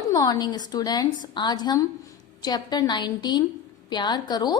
Good morning students. आज हम chapter 19 प्यार करो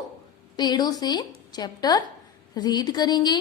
पेड़ों से चैप्टर रीड करेंगे।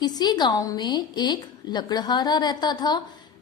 किसी गांव में एक लकड़हारा रहता था।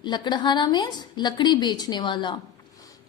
लकड़हारा मीन्स लकड़ी बेचने वाला।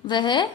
वह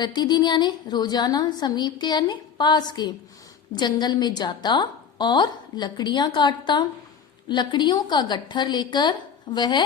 प्रतिदिन यानी रोजाना समीप के यानी पास के जंगल में जाता और लकड़ियां काटता। लकड़ियों का गट्ठर लेकर वह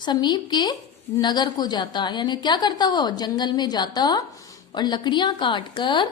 समीप के नगर को जाता, यानी क्या करता वो जंगल में जाता और लकड़ियां काटकर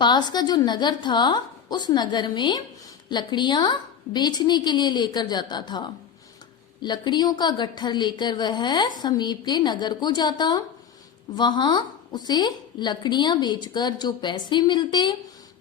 पास का जो नगर था उस नगर में लकड़ियां बेचने के लिए लेकर जाता था। लकड़ियों का गट्ठर लेकर वह समीप के नगर को जाता। वहां उसे लकड़ियां बेचकर जो पैसे मिलते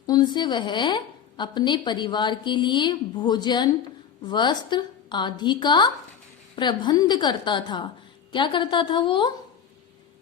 उनसे वह अपने परिवार के लिए भोजन, वस्त्र आदि का प्रबंध करता था। क्या करता था वो?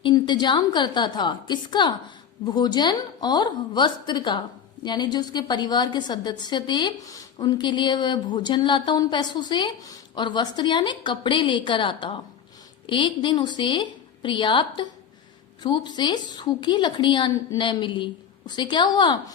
इंतजाम करता था। किसका? भोजन और वस्त्र का, यानी जो उसके परिवार के सदस्य थे उनके लिए वह भोजन लाता उन पैसों से, और वस्त्र यानी कपड़े लेकर आता। एक दिन उसे पर्याप्त रूप से सूखी लकड़ियां न मिली। उसे क्या हुआ?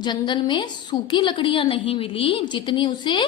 जंगल में सूखी लकड़ियां नहीं मिली जितनी उसे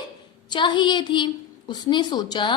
चाहिए थी। उसने सोचा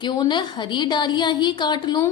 क्यों न हरी डालियां ही काट लूं,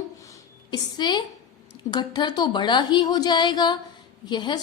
इससे गट्ठर तो बड़ा ही हो जाएगा। यह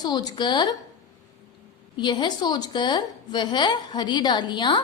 सोचकर वह हरी डालियां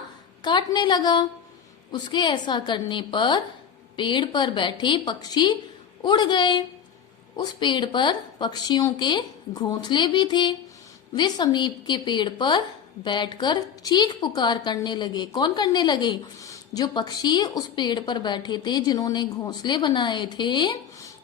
काटने लगा। उसके ऐसा करने पर पेड़ पर बैठे पक्षी उड़ गए। उस पेड़ पर पक्षियों के घोंसले भी थे। वे समीप के पेड़ पर बैठकर चीख पुकार करने लगे। कौन करने लगे? जो पक्षी उस पेड़ पर बैठे थे, जिन्होंने घोंसले बनाए थे,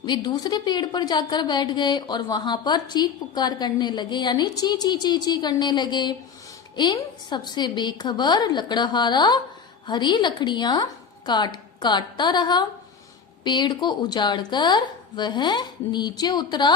वे दूसरे पेड़ पर जाकर बैठ गए और वहां पर चीख पुकार करने लगे, यानी ची ची ची ची करने लगे। इन सबसे बेखबर लकड़हारा हरी लकड़ियां काटता रहा। पेड़ को उजाड़कर वह नीचे उतरा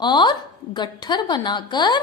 और गट्ठर बनाकर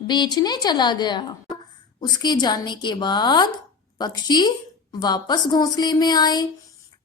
बेचने चला गया। उसके जाने के बाद पक्षी वापस घोंसले में आए।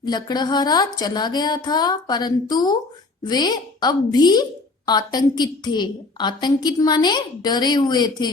लकड़हारा चला गया था, परंतु वे अब भी आतंकित थे। आतंकित माने डरे हुए थे।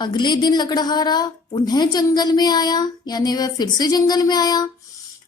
अगले दिन लकड़हारा पुनः जंगल में आया, यानी वह फिर से जंगल में आया।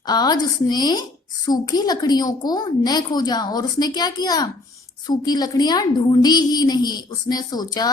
आज उसने सूखी लकड़ियों को न खोजा और उसने क्या किया? सूखी लकड़ियां ढूंढी ही नहीं। उसने सोचा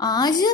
आज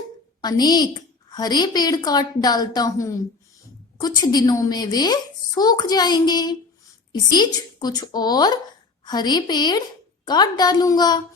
अनेक हरे पेड़ काट डालता हूं, कुछ दिनों में वे सूख जाएंगे। इसी कुछ और हरे पेड़ काट डालूंगा।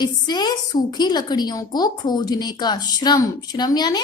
इससे सूखी लकड़ियों को खोजने का श्रम यानी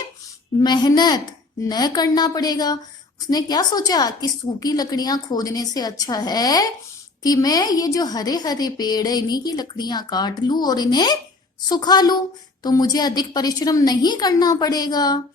मेहनत न करना पड़ेगा। उसने क्या सोचा कि सूखी लकड़ियां खोजने से अच्छा है कि मैं ये जो हरे हरे पेड़ है इन्हीं की लकड़ियां काट लूं और इन्हें सुखा लूं, तो मुझे अधिक परिश्रम नहीं करना पड़ेगा।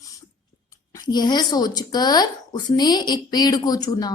यह सोचकर उसने एक पेड़ को चुना।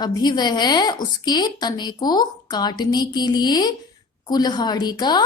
अभी वह उसके तने को काटने के लिए कुल्हाड़ी का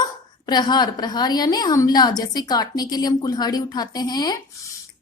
प्रहार यानी हमला, जैसे काटने के लिए हम कुल्हाड़ी उठाते हैं,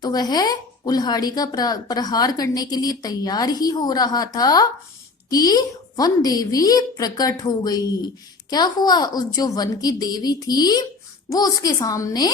तो वह कुल्हाड़ी का प्रहार करने के लिए तैयार ही हो रहा था कि वन देवी प्रकट हो गई। क्या हुआ? उस जो वन की देवी थी वो उसके सामने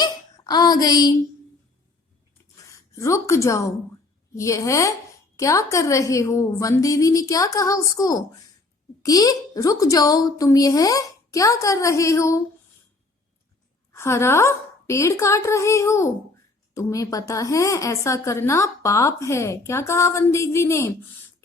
आ गई। रुक जाओ, यह क्या कर रहे हो? वन देवी ने क्या कहा उसको कि रुक जाओ, तुम यह क्या कर रहे हो? हरा पेड़ काट रहे हो? तुम्हें पता है ऐसा करना पाप है। क्या कहा वन देवी ने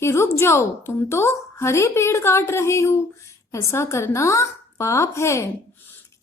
कि रुक जाओ, तुम तो हरे पेड़ काट रहे हो, ऐसा करना पाप है।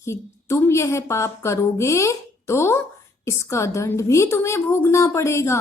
कि तुम यह पाप करोगे तो इसका दंड भी तुम्हें भोगना पड़ेगा।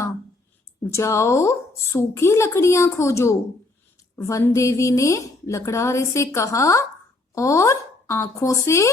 जाओ सूखी लकड़ियां खोजो। वन देवी ने लकड़हारे से कहा और आंखों से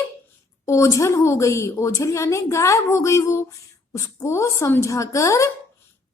ओझल हो गई। ओझल यानी गायब हो गई। वो उसको समझाकर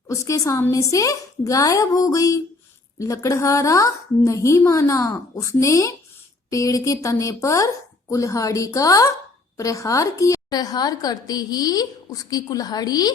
उसके सामने से गायब हो गई। लकड़हारा नहीं माना। उसने पेड़ के तने पर कुल्हाड़ी का प्रहार किया। प्रहार करते ही उसकी कुल्हाड़ी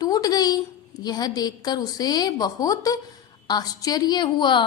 टूट गई। यह देखकर उसे बहुत आश्चर्य हुआ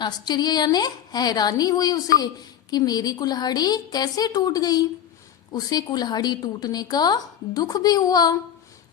आश्चर्य यानी हैरानी हुई उसे कि मेरी कुल्हाड़ी कैसे टूट गई। उसे कुल्हाड़ी टूटने का दुख भी हुआ।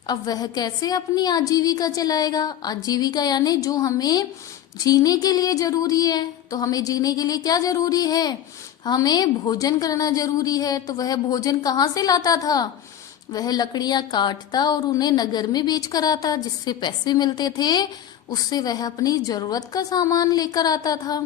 अब वह कैसे अपनी आजीविका चलाएगा। आजीविका यानी जो हमें जीने के लिए जरूरी है। तो हमें जीने के लिए क्या जरूरी है, हमें भोजन करना जरूरी है। तो वह भोजन कहाँ से लाता था, वह लकड़ियां काटता और उन्हें नगर में बेच कर आता, जिससे पैसे मिलते थे। उससे वह अपनी जरूरत का सामान लेकर आता था।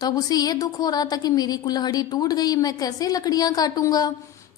तब उसे ये दुख हो रहा था कि मेरी कुल्हाड़ी टूट गई, मैं कैसे लकड़ियां काटूंगा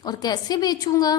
और कैसे बेचूंगा।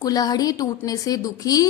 कुल्हाड़ी टूटने से दुखी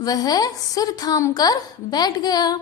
वह सिर थाम कर बैठ गया।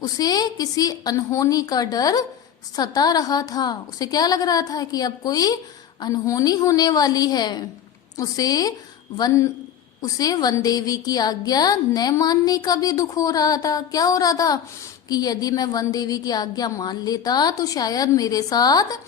उसे किसी अनहोनी का डर सता रहा था। उसे क्या लग रहा था कि अब कोई अनहोनी होने वाली है। उसे वन देवी की आज्ञा न मानने का भी दुख हो रहा था। क्या हो रहा था कि यदि मैं वन देवी की आज्ञा मान लेता तो शायद मेरे साथ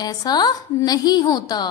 ऐसा नहीं होता।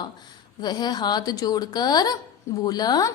वह हाथ जोड़कर बोला,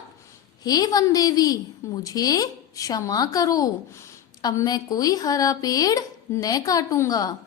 हे वन देवी, मुझे क्षमा करो। अब मैं कोई हरा पेड़ न काटूंगा।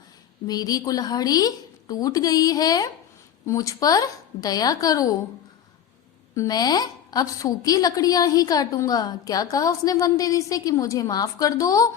मेरी कुल्हाड़ी टूट गई है, मुझ पर दया करो। मैं अब सूखी लकड़ियां ही काटूंगा। क्या कहा उसने वन देवी से कि मुझे माफ कर दो,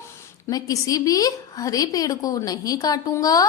मैं किसी भी हरे पेड़ को नहीं काटूंगा।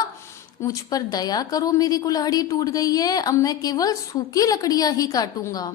मुझ पर दया करो, मेरी कुल्हाड़ी टूट गई है, अब मैं केवल सूखी लकड़ियां ही काटूंगा।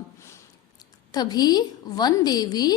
तभी वन देवी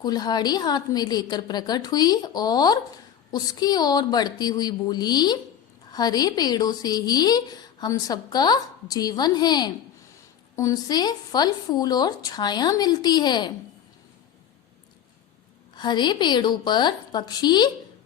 कुल्हाड़ी हाथ में लेकर प्रकट हुई और उसकी ओर बढ़ती हुई बोली, हरे पेड़ों से ही हम सबका जीवन है। उनसे फल फूल और छाया मिलती है। हरे पेड़ों पर पक्षी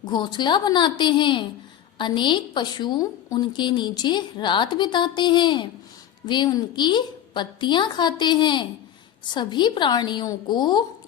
घोंसला बनाते हैं। अनेक पशु उनके नीचे रात बिताते हैं। वे उनकी पत्तियां खाते हैं। सभी प्राणियों को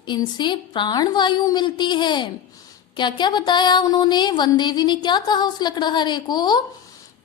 इनसे प्राण वायु मिलती है। क्या क्या बताया उन्होंने, वन देवी ने क्या कहा उस लकड़हारे को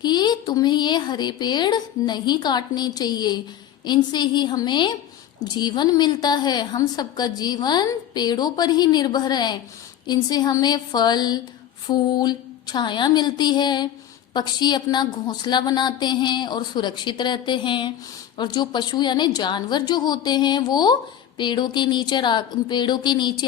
कि तुम्हें ये हरे पेड़ नहीं काटने चाहिए, इनसे ही हमें जीवन मिलता है। हम सबका जीवन पेड़ों पर ही निर्भर है। इनसे हमें फल फूल छाया मिलती है। पक्षी अपना घोंसला बनाते हैं और सुरक्षित रहते हैं। और जो पशु यानी जानवर जो होते हैं वो पेड़ों के नीचे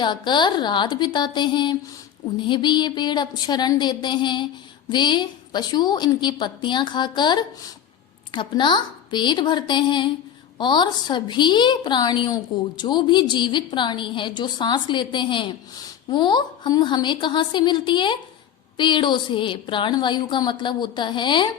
आकर रात बिताते हैं। उन्हें भी ये पेड़ शरण देते हैं। वे पशु इनकी पत्तियां खाकर अपना पेट भरते हैं। और सभी प्राणियों को, जो भी जीवित प्राणी है जो सांस लेते हैं, वो हमें कहाँ से मिलती है, पेड़ों से। प्राणवायु का मतलब होता है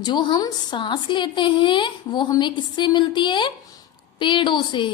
जो हम सांस लेते हैं वो हमें किससे मिलती है, पेड़ों से।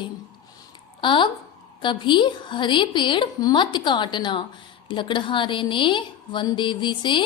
अब कभी हरे पेड़ मत काटना। लकड़हारे ने वन देवी से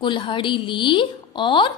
कुल्हाड़ी ली और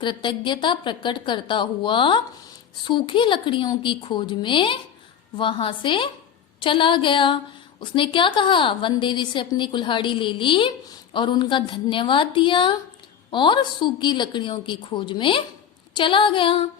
कृतज्ञता प्रकट करता हुआ सूखी लकड़ियों की खोज में वहां से चला गया। उसने क्या कहा, वन देवी से अपनी कुल्हाड़ी ले ली और उनका धन्यवाद दिया और सूखी लकड़ियों की खोज में चला गया।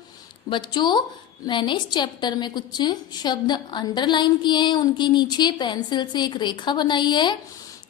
बच्चों, मैंने इस चैप्टर में कुछ शब्द अंडरलाइन किए हैं, उनके नीचे पेंसिल से एक रेखा बनाई है।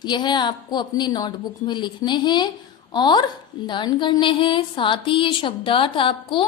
यह आपको अपनी नोटबुक में लिखने हैं और लर्न करने हैं। साथ ही ये शब्दार्थ आपको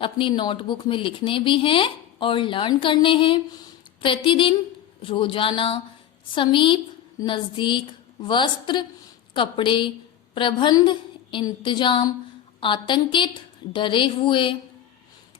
अपनी नोटबुक में लिखने भी हैं और लर्न करने हैं। प्रतिदिन, रोजाना, समीप, नजदीक, वस्त्र, कपड़े, प्रबंध, इंतजाम, आतंकित, डरे हुए,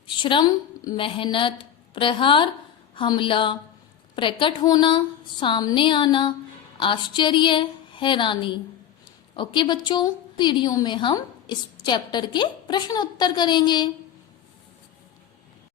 श्रम, मेहनत, प्रहार, हमला, प्रकट होना, सामने आना, आश्चर्य, हैरानी। ओके बच्चों, वीडियो में हम इस चैप्टर के प्रश्न उत्तर करेंगे।